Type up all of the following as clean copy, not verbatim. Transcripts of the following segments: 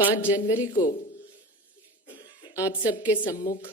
5 जनवरी को आप सबके सम्मुख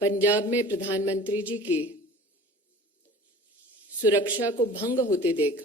पंजाब में प्रधानमंत्री जी की सुरक्षा को भंग होते देख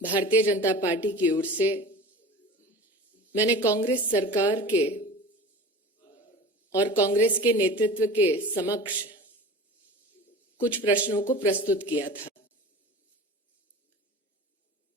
भारतीय जनता पार्टी की ओर से मैंने कांग्रेस सरकार के और कांग्रेस के नेतृत्व के समक्ष कुछ प्रश्नों को प्रस्तुत किया था।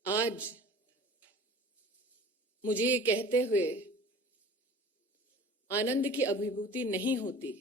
आज मुझे ये कहते हुए आनंद की अभिभूति नहीं होती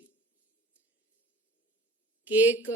कि एक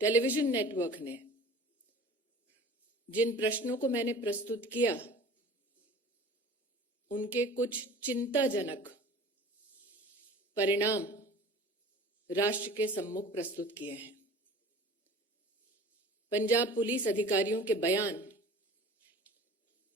टेलीविजन नेटवर्क ने जिन प्रश्नों को मैंने प्रस्तुत किया उनके कुछ चिंताजनक परिणाम राष्ट्र के सम्मुख प्रस्तुत किए हैं। पंजाब पुलिस अधिकारियों के बयान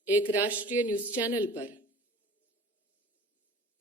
एक राष्ट्रीय न्यूज चैनल पर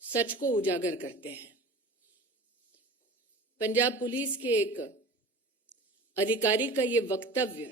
सच को उजागर करते हैं। पंजाब पुलिस के एक अधिकारी का यह वक्तव्य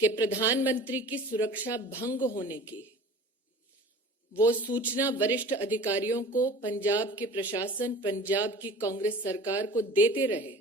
कि प्रधानमंत्री की सुरक्षा भंग होने की वो सूचना वरिष्ठ अधिकारियों को पंजाब के प्रशासन, पंजाब की कांग्रेस सरकार को देते रहे,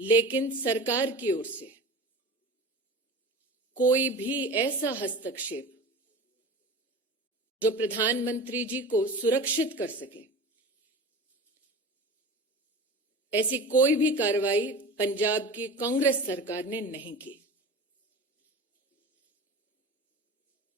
लेकिन सरकार की ओर से कोई भी ऐसा हस्तक्षेप जो प्रधानमंत्री जी को सुरक्षित कर सके, ऐसी कोई भी कार्रवाई पंजाब की कांग्रेस सरकार ने नहीं की।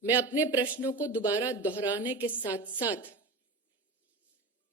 मैं अपने प्रश्नों को दोबारा दोहराने के साथ साथ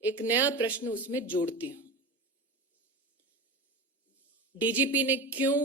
एक नया प्रश्न उसमें जोड़ती हूं। डीजीपी ने क्यों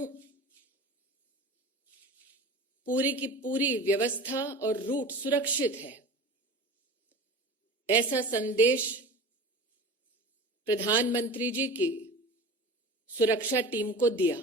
पूरी की पूरी व्यवस्था और रूट सुरक्षित है, ऐसा संदेश प्रधानमंत्री जी की सुरक्षा टीम को दिया?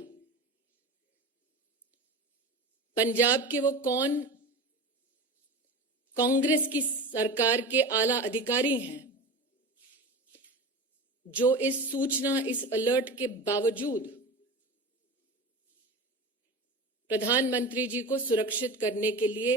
पंजाब के वो कौन कांग्रेस की सरकार के आला अधिकारी हैं जो इस सूचना, इस अलर्ट के बावजूद प्रधानमंत्री जी को सुरक्षित करने के लिए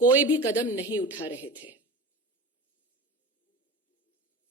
कोई भी कदम नहीं उठा रहे थे?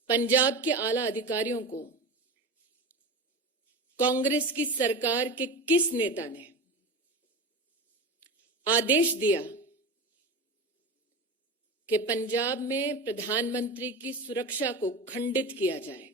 पंजाब के आला अधिकारियों को कांग्रेस की सरकार के किस नेता ने आदेश दिया कि पंजाब में प्रधानमंत्री की सुरक्षा को खंडित किया जाए?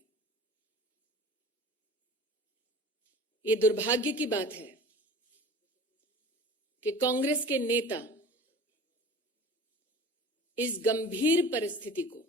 ये दुर्भाग्य की बात है कि कांग्रेस के नेता इस गंभीर परिस्थिति को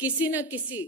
किसी न किसी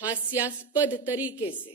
हास्यास्पद तरीके से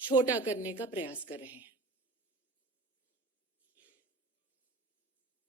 छोटा करने का प्रयास कर रहे हैं।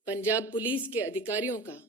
पंजाब पुलिस के अधिकारियों का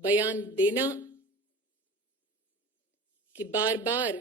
बयान देना कि बार बार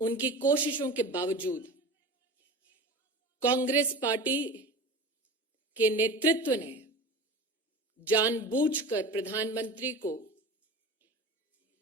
उनकी कोशिशों के बावजूद कांग्रेस पार्टी के नेतृत्व ने जानबूझकर प्रधानमंत्री को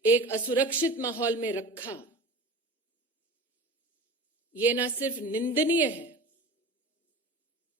एक असुरक्षित माहौल में रखा, यह न सिर्फ निंदनीय है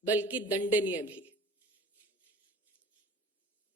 बल्कि दंडनीय भी।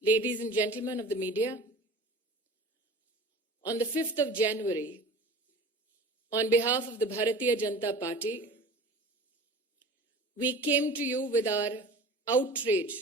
Ladies and gentlemen of the media, on the 5th of January, on behalf of the Bharatiya Janata Party, we came to you with our outrage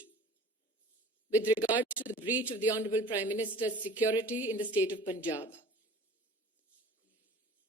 with regard to the breach of the Honorable Prime Minister's security in the state of Punjab.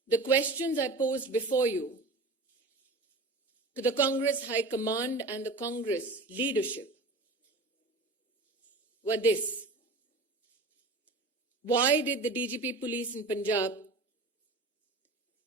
The questions I posed before you to the Congress High Command and the Congress leadership were this: why did the DGP police in Punjab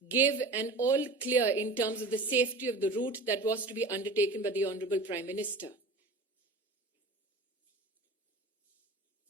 give an all clear in terms of the safety of the route that was to be undertaken by the Honorable Prime Minister?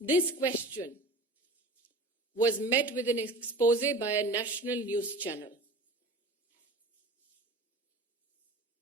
This question was met with an expose by a national news channel.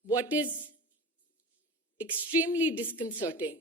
What is extremely disconcerting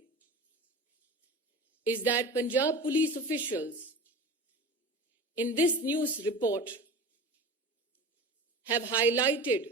is that Punjab police officials in this news report have highlighted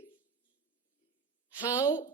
how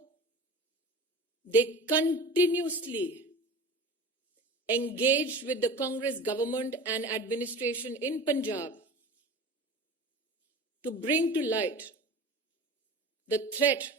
they continuously engaged with the Congress government and administration in Punjab to bring to light the threat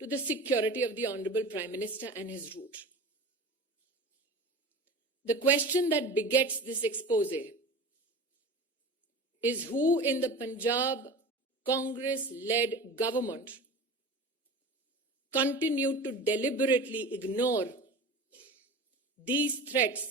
to the security of the Honorable Prime Minister and his route. The question that begets this expose is who in the Punjab Congress-led government continued to deliberately ignore these threats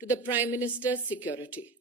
to the Prime Minister's security.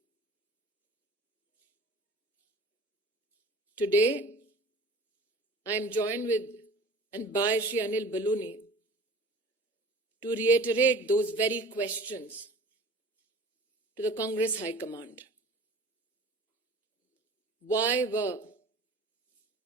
Today, I am joined with and by Shri Anil Baluni to reiterate those very questions to the Congress High Command. Why were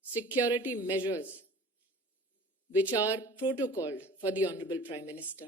security measures which are protocoled for the Honorable Prime Minister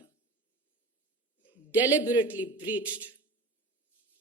deliberately breached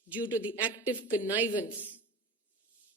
due to the active connivance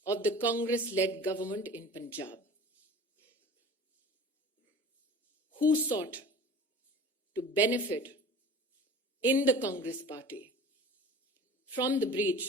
of the Congress-led government in Punjab? Who sought to benefit in the Congress party from the breach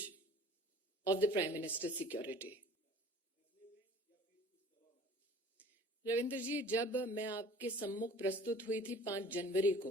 of the Prime Minister's security? Ravindra जी, जब मैं आपके सम्मुख प्रस्तुत हुई थी 5 जनवरी को,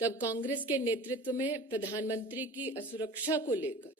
तब कांग्रेस के नेतृत्व में प्रधानमंत्री की असुरक्षा को लेकर,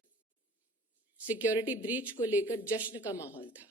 सिक्योरिटी ब्रीच को लेकर जश्न का माहौल था।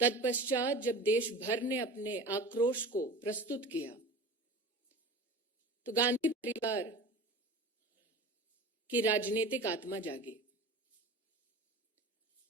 तत्पश्चात जब देश भर ने अपने आक्रोश को प्रस्तुत किया, तो गांधी परिवार की राजनीतिक आत्मा जागी।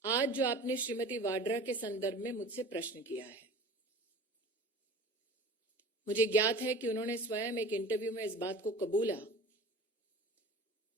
आज जो आपने श्रीमती वाड्रा के संदर्भ में मुझसे प्रश्न किया है, मुझे ज्ञात है कि उन्होंने स्वयं एक इंटरव्यू में इस बात को कबूला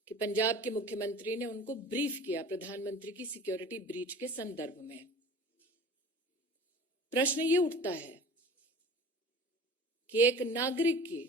कि पंजाब के मुख्यमंत्री ने उनको ब्रीफ किया प्रधानमंत्री की सिक्योरिटी ब्रीच के संदर्भ में। प्रश्न ये उठता है कि एक नागरिक की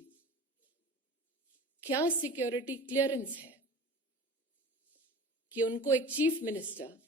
क्या सिक्योरिटी क्लियरेंस है कि उनको एक चीफ मिनिस्टर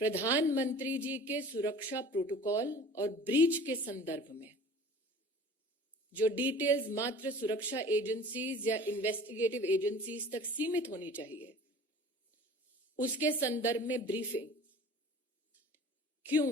प्रधानमंत्री जी के सुरक्षा प्रोटोकॉल और ब्रीच के संदर्भ में जो डिटेल्स मात्र सुरक्षा एजेंसीज या इन्वेस्टिगेटिव एजेंसीज तक सीमित होनी चाहिए, उसके संदर्भ में ब्रीफिंग क्यों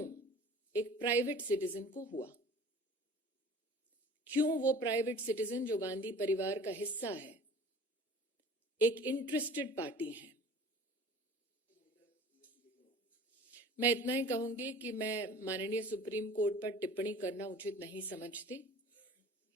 एक प्राइवेट सिटीजन को हुआ? क्यों वो प्राइवेट सिटीजन जो गांधी परिवार का हिस्सा है, एक इंटरेस्टेड पार्टी है? मैं इतना ही कहूंगी कि मैं माननीय सुप्रीम कोर्ट पर टिप्पणी करना उचित नहीं समझती।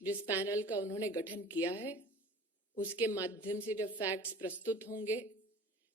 जिस पैनल का उन्होंने गठन किया है, उसके माध्यम से जब फैक्ट्स प्रस्तुत होंगे,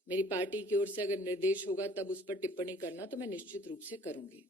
मेरी पार्टी की ओर से अगर निर्देश होगा तब उस पर टिप्पणी करना तो मैं निश्चित रूप से करूंगी।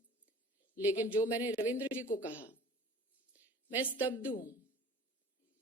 लेकिन जो मैंने रविंद्र जी को कहा, मैं स्तब्ध हूं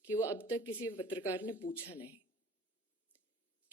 कि वो अब तक किसी पत्रकार ने पूछा नहीं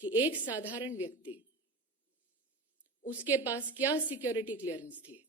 कि एक साधारण व्यक्ति, उसके पास क्या सिक्योरिटी क्लियरेंस थी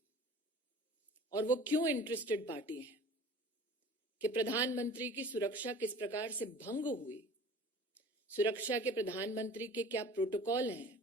और वो क्यों इंटरेस्टेड पार्टी है कि प्रधानमंत्री की सुरक्षा किस प्रकार से भंग हुई, सुरक्षा के प्रधानमंत्री के क्या प्रोटोकॉल हैं,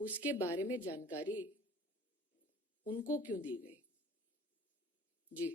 उसके बारे में जानकारी उनको क्यों दी गई? जी,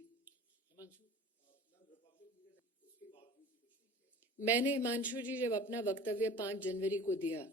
मैंने हिमांशु जी जब अपना वक्तव्य 5 जनवरी को दिया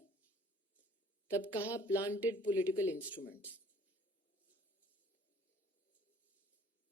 तब कहा planted political instruments.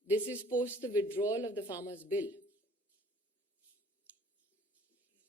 This is post the withdrawal of the farmers' bill.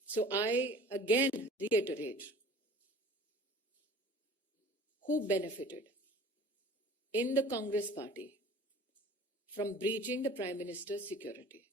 So I again reiterate who benefited in the Congress party from breaching the Prime Minister's security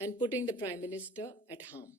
and putting the Prime Minister at harm.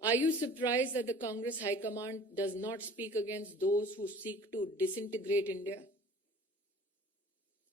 Are you surprised that the Congress High Command does not speak against those who seek to disintegrate India?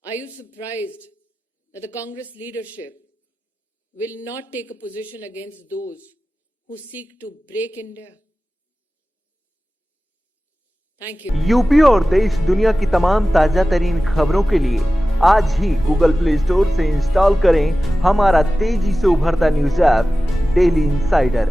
Are you surprised that the Congress leadership will not take a position against those who seek to break India? Thank you. UP और देश दुनिया की तमाम ताजा तरीन खबरों के लिए आज ही गूगल प्ले स्टोर से इंस्टॉल करें हमारा तेजी से उभरता न्यूज ऐप डेली इंसाइडर।